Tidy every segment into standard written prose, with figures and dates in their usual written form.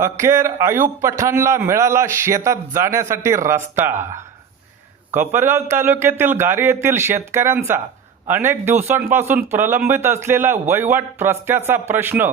अखेर आयुब पठाणला मिळाला शेतात जाण्यासाठी रस्ता. कोपरगाव तालुक्यातील घारी येथील शेतकऱ्यांचा अनेक दिवसांपासून प्रलंबित असलेला वहिवाट रस्त्याचा प्रश्न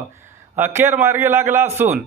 अखेर मार्गी लागला असून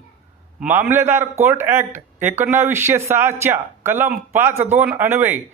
मामलेदार कोर्ट ॲक्ट 1906च्या कलम 5(2) अन्वये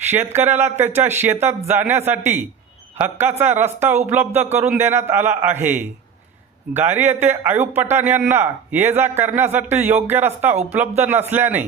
शेतकऱ्याला त्याच्या शेतात जाण्यासाठी हक्काचा रस्ता उपलब्ध करून देण्यात आला आहे. घारी येथे आयुब पठाण यांना ये जा करण्यासाठी योग्य रस्ता उपलब्ध नसल्याने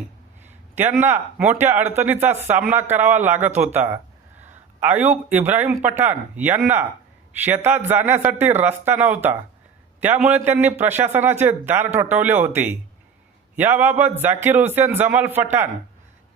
त्यांना मोठ्या अडचणीचा सामना करावा लागत होता. आयुब इब्राहिम पठाण यांना शेतात जाण्यासाठी रस्ता नव्हता, त्यामुळे त्यांनी प्रशासनाचे दार ठोठावले होते. याबाबत जाकीर हुसेन जमाल पठाण,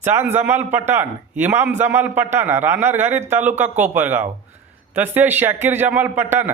चांद जमाल पठाण, इमाम जमाल पठाण, राहणार घारी तालुका कोपरगाव, तसेच शाकीर जमाल पठाण,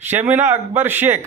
शमीना अकबर शेख,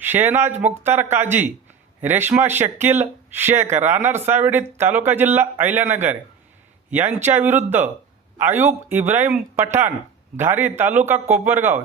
शेहनाज मुख्तार काजी, रेश्मा शकील शेख, राहणार सावेडी तालुका जिल्हा अहिल्यानगर यांच्या विरुद्ध आयुब इब्राहिम पठाण, घारी तालुका कोपरगाव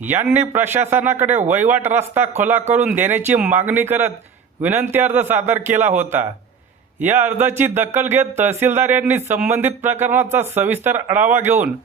यांनी प्रशासनाकडे वहिवाट रस्ता खुला करून देण्याची मागणी करत विनंती अर्ज सादर केला होता. या अर्जाची दखल घेत तहसीलदार यांनी संबंधित प्रकरणाचा सविस्तर आढावा घेऊन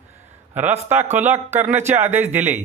रस्ता खुला करण्याचे आदेश दिले.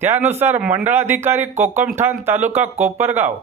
त्यानुसार मंडळाधिकारी कोकमठाण तालुका कोपरगाव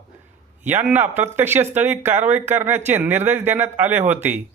यांना प्रत्यक्षस्थळी कारवाई करण्याचे निर्देश देण्यात आले होते.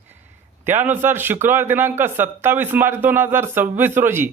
त्यानुसार शुक्रवार दिनांक 27 मार्च 2026 रोजी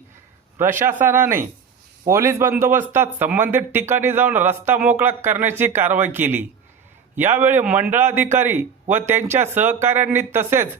प्रशासनाने पोलीस बंदोबस्तात संबंधित ठिकाणी जाऊन रस्ता मोकळा करण्याची कारवाई केली. यावेळी मंडळाधिकारी व त्यांच्या सहकाऱ्यांनी तसेच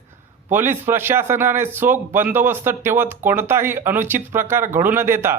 पोलीस प्रशासनाने चोख बंदोबस्त ठेवत कोणताही अनुचित प्रकार घडू न देता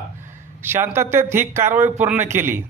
शांततेत ही कारवाई पूर्ण केली.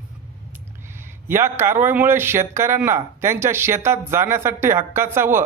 या कारवाईमुळे शेतकऱ्यांना त्यांच्या शेतात जाण्यासाठी हक्काचा व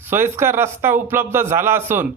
सोयीस्कर रस्ता उपलब्ध झाला असून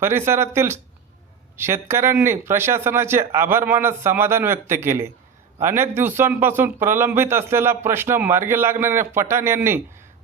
परिसरातील शेतकऱ्यांनी प्रशासनाचे आभार मानत समाधान व्यक्त केले. अनेक दिवसांपासून प्रलंबित असलेला प्रश्न मार्गी लागण्याने पठाण यांनी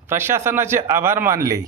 प्रशासनाचे आभार मानले.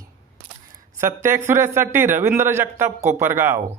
सत्य एक्सप्रेससाठी रवींद्र जगताप, कोपरगाव.